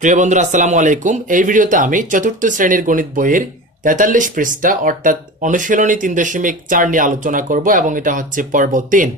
প্রিয় বন্ধুরা, আসসালামু আলাইকুম। এই ভিডিওতে আমি চতুর্থ শ্রেণীর গণিত বইয়ের 43 পৃষ্ঠা অর্থাৎ অনুশীলনী 3.4 নিয়ে আলোচনা করব এবং এটা হচ্ছে পর্ব 3।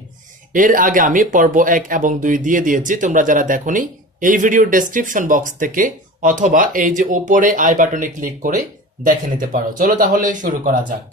এর আগে আমি পর্ব 1 এবং 2 দিয়ে দিয়েছি। তোমরা যারা দেখোনি এই ভিডিওর ডেসক্রিপশন বক্স থেকে অথবা এই যে উপরে আই বাটনে ক্লিক করে দেখে নিতে পারো। চলো তাহলে শুরু করা যাক।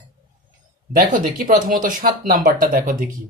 দেখো দেখি, প্রথমত 7 নাম্বারটা দেখো দেখি।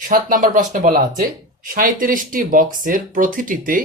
7 নাম্বার প্রশ্নে বলা আছে 37টি বক্সের প্রতিটিতে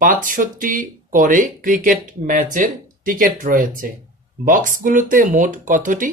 500টি করে ক্রিকেট ম্যাচের টিকিট রয়েছে। বক্সগুলোতে মোট কতটি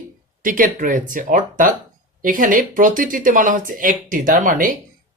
টিকিট রয়েছে? অর্থাৎ এখানে প্রতিটিতে মানে হচ্ছে একটি, তার মানে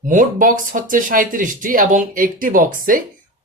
মোট বক্স হচ্ছে 37টি এবং একটি বক্সে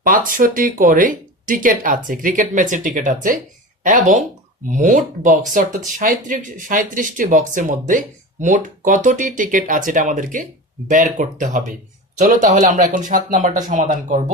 500টি করে টিকিট আছে, ক্রিকেট ম্যাচের টিকিট আছে। এবং মোট বক্স অর্থাৎ 37টি বক্সের মধ্যে মোট কতটি টিকিট আছে এটা আমাদেরকে বের করতে হবে। চলো তাহলে আমরা এখন 7 নাম্বারটা সমাধান করব।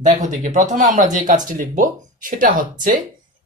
দেখো দেখি, প্রথমে আমরা যে কাজটি লিখব সেটা হচ্ছে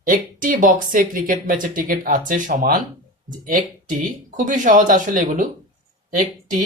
একটি বক্সে ক্রিকেট ম্যাচের টিকিট আছে সমান একটি, খুবই সহজ আসলে এগুলো, একটি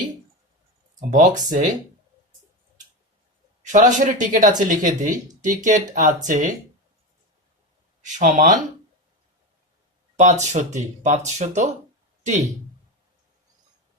বক্সে সরাসরি টিকিট আছে লিখে দিই, টিকিট আছে সমান 500টি।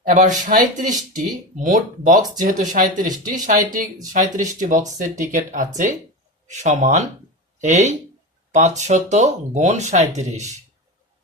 এবার 37টি মোট বক্স, যেহেতু 37টি বক্সের টিকিট আছে সমান এই 500 গুণ 37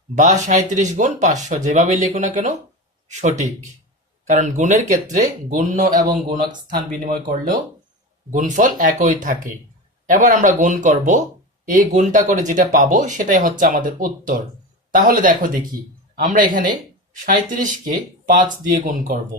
বা 37 গুণ 500, যেভাবে লিখো না কেন সঠিক, কারণ গুণের ক্ষেত্রে গুণ্য এবং গুণক স্থান বিনিময় করলেও গুণফল একই থাকে। এবার আমরা গুণ করব, এই গুণটা করে যেটা পাবো সেটাই হচ্ছে আমাদের উত্তর। তাহলে দেখো দেখি, আমরা এখানে 37কে 5 দিয়ে গুণ করব।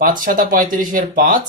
5 7 35 5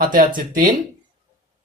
হাতে আছে 3,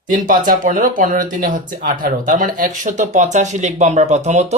3 5 15, 15 3 হচ্ছে 18, তার মানে 185 লিখবো আমরা প্রথমত,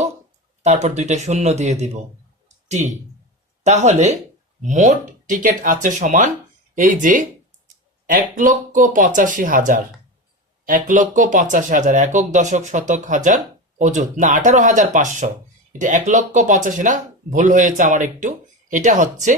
তারপর দুইটা শূন্য দিয়ে দিব টি। তাহলে মোট টিকিট আছে সমান এই যে 1,85,000, 1,85,000 একক দশক শতক হাজার অযুত না 18,500, এটা 1,85,000 না, ভুল হয়েছে আমার একটু, এটা হচ্ছে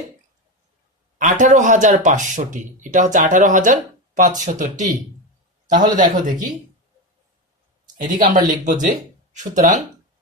18,500টি, এটা হচ্ছে 18,500টি। তাহলে দেখো দেখি, এদিকে আমরা লিখবো যে সুতরাং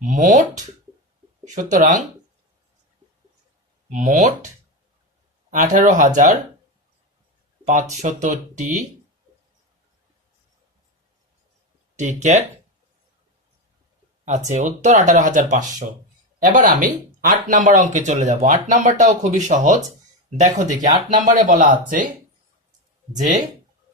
মোট 18,500টি টিকিট আছে, উত্তর 18,500। এবার আমি 8 নাম্বার অঙ্কে চলে যাব। 8 নাম্বারটাও খুবই সহজ। দেখো দেখি, 8 নাম্বারে বলা আছে যে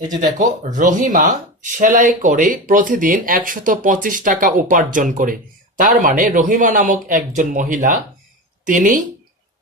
এই যে দেখো, রহিমা সেলাই করে প্রতিদিন 125 টাকা উপার্জন করে। তার মানে রহিমা নামক একজন মহিলা, তিনি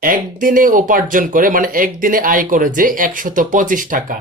একদিনে উপার্জন করে, মানে একদিনে আয় করে যে 125 টাকা,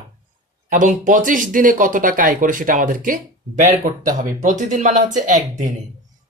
এবং 25 দিনে কত টাকা আয় করে সেটা আমাদেরকে বের করতে হবে। প্রতিদিন মানে হচ্ছে একদিনে,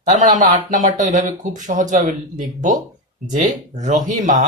তার মানে আমরা 8 নাম্বারটা ওইভাবে খুব সহজভাবে লিখব যে রহিমা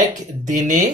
একদিনে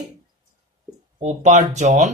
উপার্জন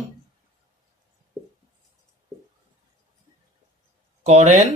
করেন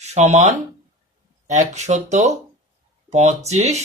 সমান 125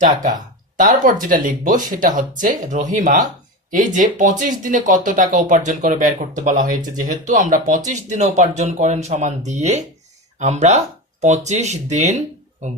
টাকা। তারপর যেটা লিখবো সেটা হচ্ছে রহিমা এই যে 25 দিনে কত টাকা উপার্জন করে বের করতে বলা হয়েছে, যেহেতু আমরা 25 দিনে উপার্জন করেন সমান দিয়ে আমরা 25 দিন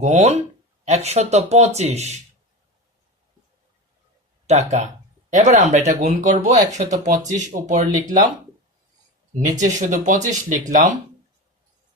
গুণ 125 টাকা। এবার আমরা এটা গুণ করব, 125 উপর লিখলাম, নিচে শুধু 25 লিখলাম।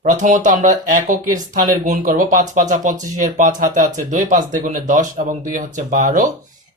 প্রথমত আমরা এককের স্থানের গুণ করব, 5 5 25, 5 হাতে আছে 2, 5 দ্বিগুণে 10 এবং 2 হচ্ছে 12,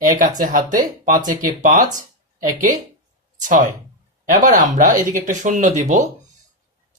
1 আছে হাতে, 5 একে 5, একে 6। এবার আমরা এদিকে একটা শূন্য দিব।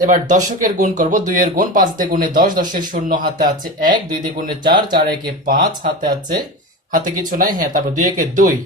এবার দশকের গুণ করব, 2 এর গুণ, 5 দ্বিগুণে 10, 10 এর শূন্য হাতে আছে 1, 2 দ্বিগুণে 4, 4 একে 5 হাতে আছে, হাতে কিছু নাই, হ্যাঁ, তারপর 2 একে 2।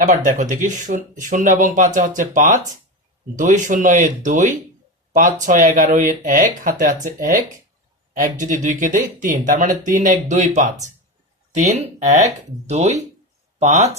এবার দেখো দেখি, 0 এবং 5 হচ্ছে 5, 2 0 এর 2, 5 6 11 এর 1 হাতে আছে 1, 1 যদি 2 কে দেই 3, তার মানে 3 1 2 5, 3 1 2 5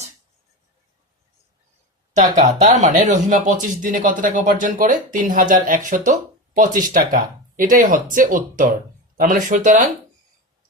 টাকা। তার মানে রহিমা 25 দিনে কত টাকা উপার্জন করে? 3,125 টাকা। এটাই হচ্ছে উত্তর। তার মানে সুতরাং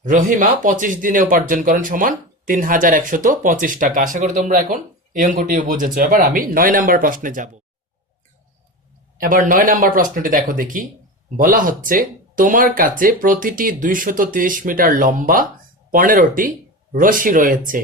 রহিমা 25 দিনে উপার্জন করেন সমান 3,125 টাকা। আশা করি তোমরা এখন এই অঙ্কটিও বুঝেছো। এবার আমি 9 নাম্বার প্রশ্নে যাব। এবার 9 নাম্বার প্রশ্নটি দেখো দেখি। বলা হচ্ছে তোমার কাছে প্রতিটি 230 মিটার লম্বা 15টি রশি রয়েছে।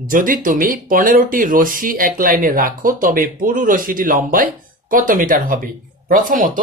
যদি তুমি 15টি রশি এক লাইনে রাখো তবে পুরো রশিটি লম্বায় কত মিটার হবে? প্রথমত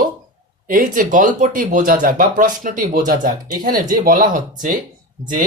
এই যে গল্পটি বোঝা যাক বা প্রশ্নটি বোঝা যাক, এখানে যে বলা হচ্ছে যে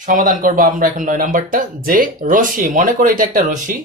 সমাধান করবো আমরা এখন 9 নাম্বারটা, যে রশি, মনে করো এটা একটা রশি,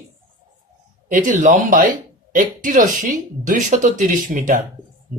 এটি লম্বায় একটি রশি 230 মিটার।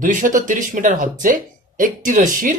230 মিটার হচ্ছে একটি রশির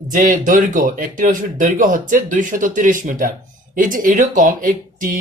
যে দৈর্ঘ্য, একটি রশির দৈর্ঘ্য হচ্ছে 230 মিটার। এই যে এরকম একটি,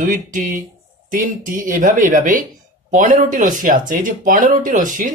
দুইটি, তিনটি, এভাবে এভাবে 15টি রশি আছে। এই যে 15টি রশির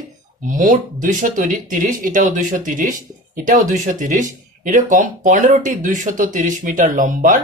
মোট 230, এটাও 230, এটাও 230, এরকম 15টি 230 মিটার লম্বার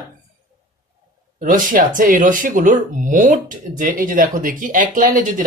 রশি আছে। এই রশিগুলোর মোট যে, এই যে দেখো দেখি, এক লাইনে যদি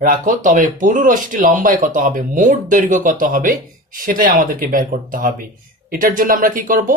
রাখো তবে পুরো রশিটি লম্বায় কত হবে, মোট দৈর্ঘ্য কত হবে, সেটাই আমাদেরকে বের করতে হবে। এটার জন্য আমরা কি করব,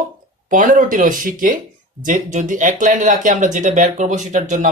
15টি রশিকে যে যদি এক লাইনে রাখে আমরা যেটা বের করব, সেটার জন্য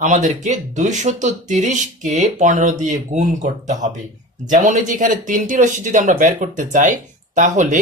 আমাদেরকে 230কে 15 দিয়ে গুণ করতে হবে। যেমন এই যে এখানে 3টি রশি যদি আমরা বের করতে চাই, তাহলে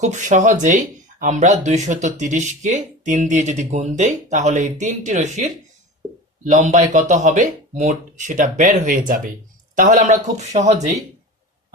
খুব সহজেই আমরা 230কে 3 দিয়ে যদি গুণ দেই, তাহলে এই 3টি রশির লম্বায় কত হবে মোট, সেটা বের হয়ে যাবে। তাহলে আমরা খুব সহজেই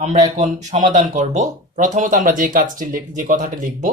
আমরা এখন সমাধান করব। প্রথমত আমরা যে কথাটি লিখব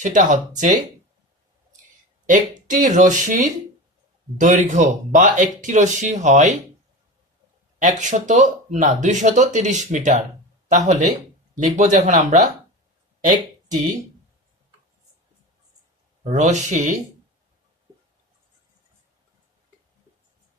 সেটা হচ্ছে একটি রশির দৈর্ঘ্য, বা একটি রশি হয় 230 মিটার। তাহলে লিখব যে এখন আমরা একটি রশি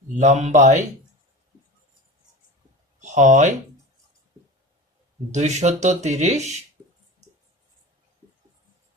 লম্বায় হয় 230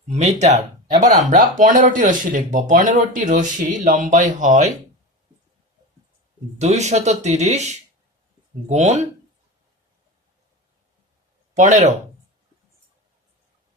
মিটার। এবার আমরা 15টি রশি লিখব। 15টি রশি লম্বায় হয় 230 গুণ 15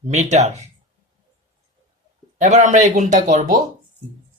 মিটার। এবার আমরা এই গুণটা করব।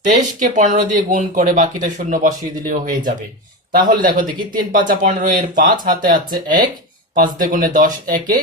23কে 15 দিয়ে গুণ করে বাকিটা শূন্য বসিয়ে দিলেও হয়ে যাবে। তাহলে দেখো দেখি, 3 5 15 এর 5, হাতে আছে 1, 5 দ্বিগুণে 10, 1 এ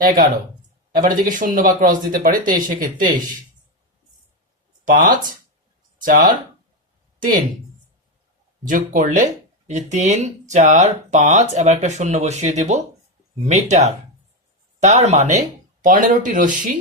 11। এবার এদিকে শূন্য বা ক্রস দিতে পারি, 23 একে 23, 5 4 3 যোগ করলে এই 3 4 5, এবার একটা শূন্য বসিয়ে দেব, মিটার। তার মানে 15টি রশি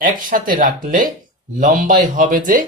একসাথে রাখলে লম্বায় হবে যে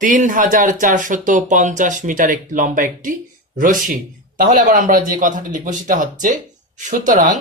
3450 মিটার লম্বা একটি রশি। তাহলে আবার আমরা যে কথাটি লিখবো সেটা হচ্ছে, সুতরাং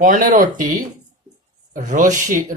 15টি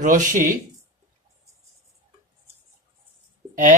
রশি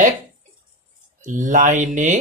এক লাইনে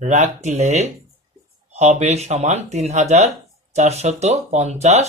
রাখলে হবে সমান 3450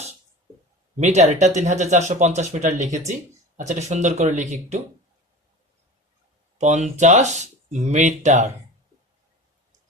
মিটার। এটা 3450 মিটার লিখেছি। আচ্ছা, এটা সুন্দর করে লিখি একটু, 50 মিটার।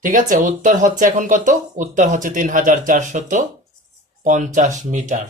ঠিক আছে, উত্তর হচ্ছে এখন কত? উত্তর হচ্ছে 3450 মিটার।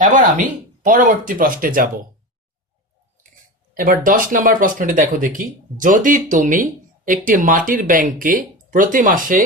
এবার আমি পরবর্তী প্রশ্নে যাব। এবার 10 নম্বর প্রশ্নটি দেখো দেখি। যদি তুমি একটি মাটির ব্যাংকে প্রতি মাসে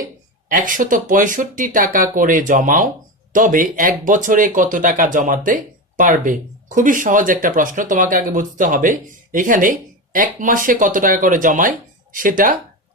165 টাকা করে জমাও তবে 1 বছরে কত টাকা জমাতে পারবে? খুবই সহজ একটা প্রশ্ন। তোমাকে আগে বুঝতে হবে এখানে 1 মাসে কত টাকা করে জমাই সেটা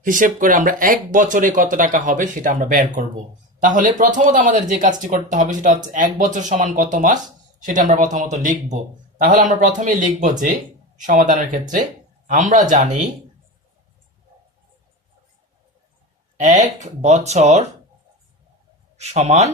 হিসেব করে আমরা 1 বছরে কত টাকা হবে সেটা আমরা বের করব। তাহলে প্রথমত আমাদের যে কাজটি করতে হবে সেটা হচ্ছে 1 বছর সমান কত মাস, সেটা আমরা প্রথমত লিখব। তাহলে আমরা প্রথমেই লিখব যে সমাধানের ক্ষেত্রে আমরা জানি 1 বছর সমান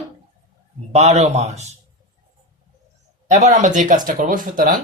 12 মাস। এবার আমরা যে কাজটা করব, সুতরাং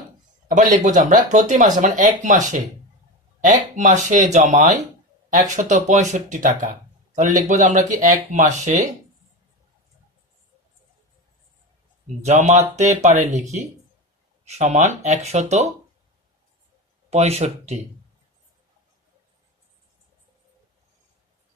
এবার লিখবো যে আমরা প্রতি মাসে মানে 1 মাসে জমাই 165 টাকা। তাহলে লিখবো যে আমরা কি 1 মাসে জমাতে পারে লিখি সমান 165।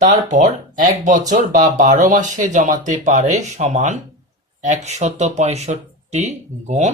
তারপর 1 বছর বা 12 মাসে জমাতে পারে সমান 165 গুণ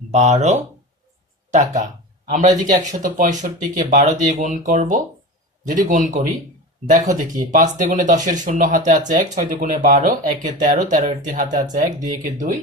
12 টাকা। আমরা এদিকে 165কে 12 দিয়ে গুণ করব। যদি গুণ করি, দেখো দেখি 5 দ্বিগুণে 10-এর শূন্য হাতে আছে 1, 6 দ্বিগুণে 12, 1-এ 13, 13-এর 3 হাতে আছে 1, 2-এ 2,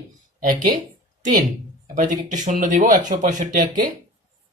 1-এ 3। এবার এদিকে একটু শূন্য দিব, 165 1-এ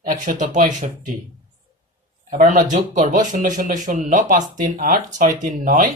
165। এবার আমরা যোগ করব 0 0 0, 5 3 8, 6 3 9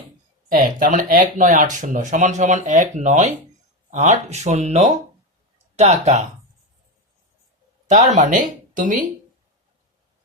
1, তার মানে 1980 সমান সমান 1980 টাকা। তার মানে তুমি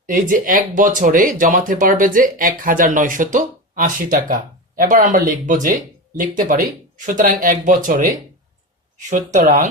এই যে 1 বছরে জমাতে পারবে যে 1980 টাকা। এবার আমরা লিখতে পারি সুতরাং 1 বছরে, সুতরাং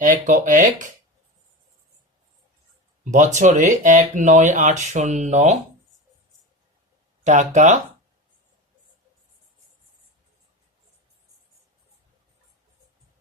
1 বছরে 1980 টাকা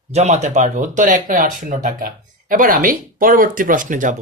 জমাতে পারবে। উত্তর 1980 টাকা। এবার আমি পরবর্তী প্রশ্নে যাব।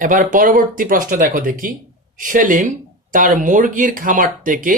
এবার পরবর্তী প্রশ্ন দেখো দেখি। সেলিম তার মুরগির খামার থেকে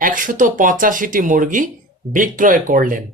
185টি মুরগি বিক্রয় করলেন।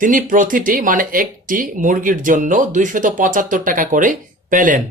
তিনি প্রতিটি মানে একটি মুরগির জন্য 275 টাকা করে পেলেন।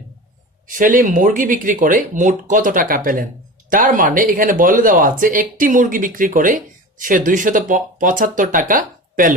সেলিম মুরগি বিক্রি করে মোট কত টাকা পেলেন? তার মানে এখানে বলে দেওয়া আছে একটি মুরগি বিক্রি করে সে 275 টাকা পেল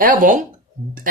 এবং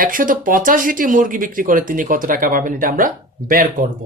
185টি মুরগি বিক্রি করে তিনি কত টাকা পাবেন এটা আমরা বের করব।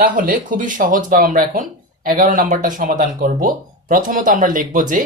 তাহলে খুবই সহজভাবে আমরা এখন 11 নাম্বারটা সমাধান করব। প্রথমত আমরা লিখব যে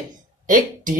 একটি,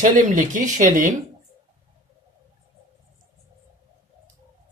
সেলিম লিখি, সেলিম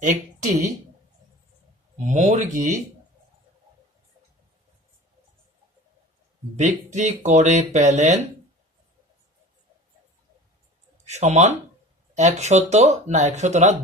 একটি মুরগি বিক্রি করে পেলেন সমান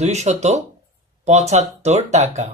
275 টাকা।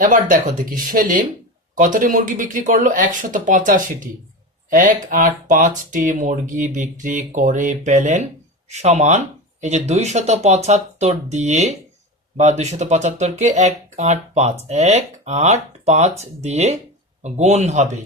এবার দেখো দেখি সেলিম কতটি মুরগি বিক্রি করলো? 185টি। 185টি মুরগি বিক্রি করে পেলেন সমান এই যে 275 দিয়ে বা 275কে 185 দিয়ে গুণ হবে।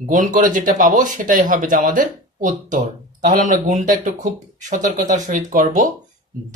গুণ করে যেটা পাবো সেটাই হবে যে আমাদের উত্তর। তাহলে আমরা গুণটা একটু খুব সতর্কতার সহিত করব।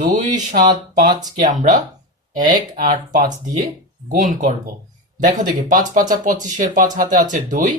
275কে আমরা 185 দিয়ে গুণ করব। দেখো দেখি 5 5 25-এর 5 হাতে আছে 2,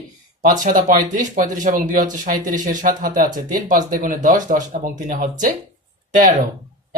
5 7 35, 35 এবং 2 হচ্ছে 37-এর 7 হাতে আছে 3, 5 দ্বিগুণে 10, 10 এবং 3 হচ্ছে 13।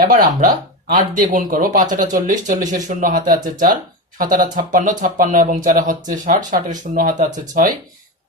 এবার আমরা 8 দিয়ে গুণ করব। 5 8 40, 40-এর শূন্য হাতে আছে 4, 7 8 56, 56 এবং 4 হচ্ছে 60, 60-এর শূন্য হাতে আছে 6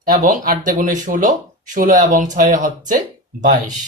এবং 8 দ্বিগুণে 16, 16 এবং 6 হচ্ছে 22।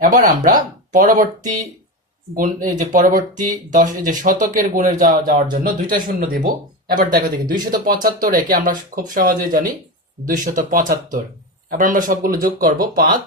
এবার আমরা পরবর্তী গুণ, এই যে পরবর্তী 10 এই যে শতকের গুণে যাওয়ার জন্য দুইটা শূন্য দেব। এবার দেখো দেখি 275 একে আমরা খুব সহজেই জানি 275। এবার আমরা সবগুলো যোগ করব। 5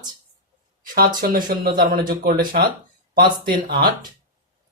7 0 0, তার মানে যোগ করলে 7, 5 3 8,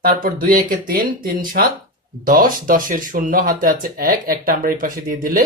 তারপর 2 1 3, 3 7 10, 10-এর শূন্য হাতে আছে 1, একটা আমরা এই পাশে দিয়ে দিলে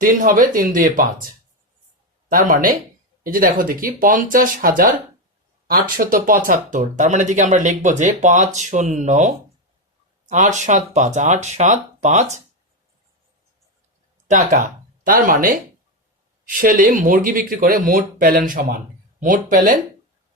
3 হবে, 3 2 5। তার মানে এই যে দেখো দেখি 50,875। তার মানে এদিকে আমরা লিখবো যে 50,875 টাকা। তার মানে সেলিম মুরগি বিক্রি করে মোট পেলেন সমান, মোট পেলেন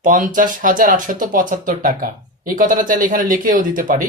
50,875 টাকা। এই কথাটা চাইলে এখানে লিখেও দিতে পারি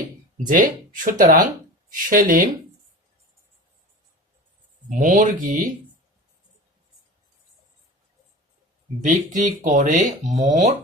যে সুতরাং সেলিম মুরগি বিক্রি করে মোট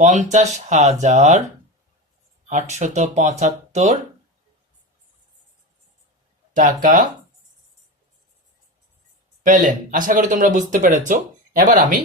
50,875 টাকা পেলেন। আশা করি তোমরা বুঝতে পেরেছো। এবার আমি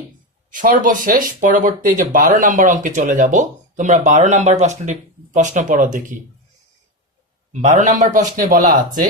সর্বশেষ পরবর্তী যে 12 নাম্বার অঙ্কে চলে যাব। তোমরা 12 নাম্বার প্রশ্ন পড়ো দেখি। 12 নাম্বার প্রশ্নে বলা আছে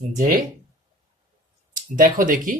যে দেখো দেখি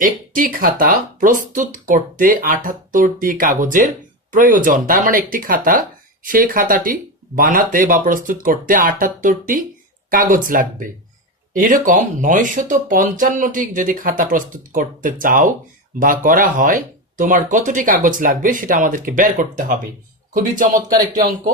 একটি খাতা প্রস্তুত করতে 78টি কাগজের প্রয়োজন। তার মানে একটি খাতা, সেই খাতাটি বানাতে বা প্রস্তুত করতে 78টি কাগজ লাগবে। এরকম 955টি যদি খাতা প্রস্তুত করতে চাও বা করা হয়, তোমার কতটি কাগজ লাগবে সেটা আমাদেরকে বের করতে হবে। খুবই চমৎকার একটি অঙ্ক।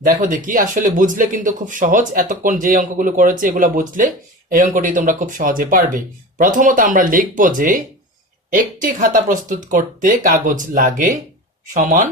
দেখো দেখি, আসলে বুঝলে কিন্তু খুব সহজ। এতক্ষণ যে অঙ্কগুলো করেছি এগুলো বুঝলে এই অঙ্কটি তোমরা খুব সহজে পারবে। প্রথমত আমরা লিখব যে একটি খাতা প্রস্তুত করতে কাগজ লাগে সমান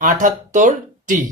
78টি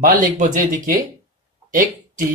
বা লিখবো যে এদিকে একটি,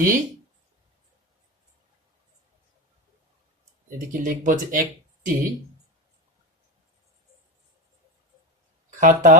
এদিকে লিখবো যে একটি খাতা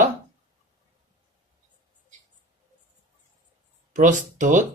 প্রস্তুত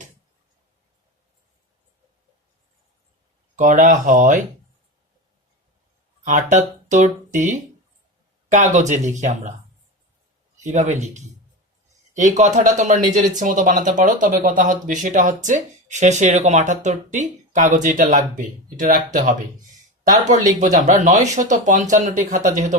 করা হয় ৭৮টি কাগজে। লিখি আমরা এইভাবে লিখি। এই কথাটা তোমরা নিজের ইচ্ছে মতো বানাতে পারো, তবে বিষয়টা হচ্ছে শেষে এরকম ৭৮টি কাগজে এটা লাগবে, এটা রাখতে হবে। তারপর লিখবো যে আমরা ৯৫৫টি খাতা যেহেতু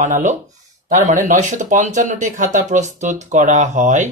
বানালো, তার মানে ৯৫৫টি খাতা প্রস্তুত করা হয়।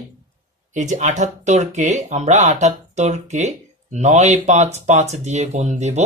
এই যে ৭৮কে আমরা ৭৮কে ৯৫৫ দিয়ে গুণ দিব,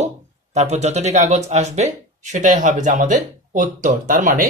তারপর যতটি কাগজ আসবে সেটাই হবে যে আমাদের উত্তর। তার মানে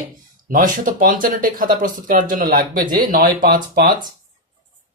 ৯৫৫টি খাতা প্রস্তুত করার জন্য লাগবে যে ৯৫৫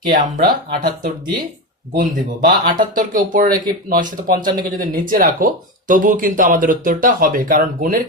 কে আমরা ৭৮ দিয়ে গুণ দিব, বা ৭৮কে উপরে রেখে ৯৫৫কে যদি নিচে রাখো তবুও কিন্তু আমাদের উত্তরটা হবে, কারণ গুণের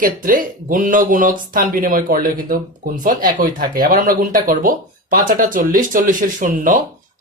ক্ষেত্রে গুণ্য গুণক স্থান বিনিময় করলেও কিন্তু গুণফল একই থাকে। আবার আমরা গুণটা করব, ৫ ৮ ৪০, ৪০-এর শূন্য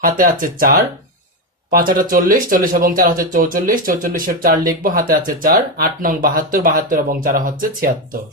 হাতে আছে ৪, ৫ ৮ ৪০, ৪০ এবং ৪ হচ্ছে ৪৪, ৪৪-এর ৪ লিখবো, হাতে আছে ৪, ৮ নং ৭২, ৭২ এবং ৪ হচ্ছে ৭৬।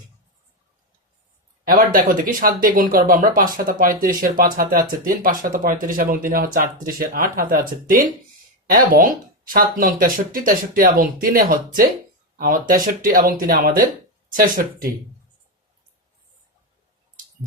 এবার দেখো দেখি ৭ দিয়ে গুণ করবো আমরা, ৫ ৭ ৩৫-এর ৫ হাতে আছে ৩, ৫ ৭ ৩৫ এবং ৩ হচ্ছে ৩৮-এর ৮ হাতে আছে ৩, এবং ৭ নং ৬৩, ৬৩ এবং ৩ হচ্ছে ৬৩ এবং ৩ আমাদের ৬৬।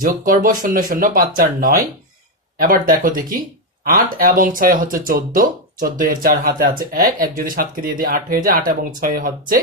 যোগ করবো ০ ০ ৫ ৪ ৯। এবার দেখো দেখি ৮ এবং ৬ হচ্ছে ১৪, ১৪-এর ৪ হাতে আছে ১, ১ যদি ৭কে দিয়ে দিই ৮ হয়ে যায়, ৮ এবং ৬ হচ্ছে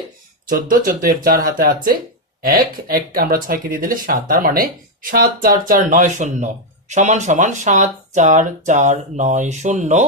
১৪, ১৪-এর ৪ হাতে আছে ১, ১ আমরা ৬কে দিয়ে দিলে ৭, তার মানে ৭ ৪ ৪ ৯ ০ সমান সমান ৭ ৪ ৪ ৯ ০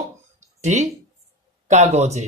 টি কাগজে।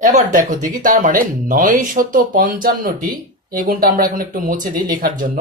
এবার দেখো দেখি, তার মানে ৯৫৫টি, এই গুণটা আমরা এখন একটু মুছে দিই লেখার জন্য।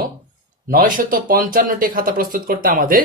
৯৫৫টি খাতা প্রস্তুত করতে আমাদের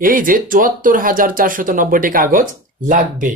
এই যে ৭৪,৪৯০টি কাগজ লাগবে।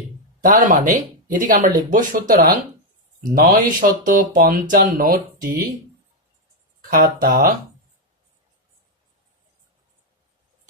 তার মানে এদিকে আমরা লিখবো, সুতরাং ৯৫৫টি খাতা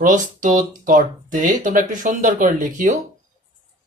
প্রস্তুত করতে, তোমরা একটু সুন্দর করে লিখিও,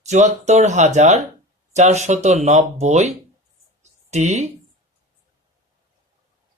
৭৪,৪৯০টি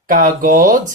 কাগজ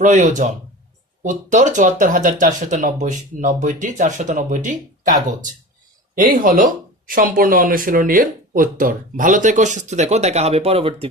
প্রয়োজন। উত্তর ৭৪,৪৯০টি কাগজ। এই হলো সম্পূর্ণ অনুশীলনীর উত্তর। ভালো থেকো, সুস্থ থেকো, দেখা হবে পরবর্তী।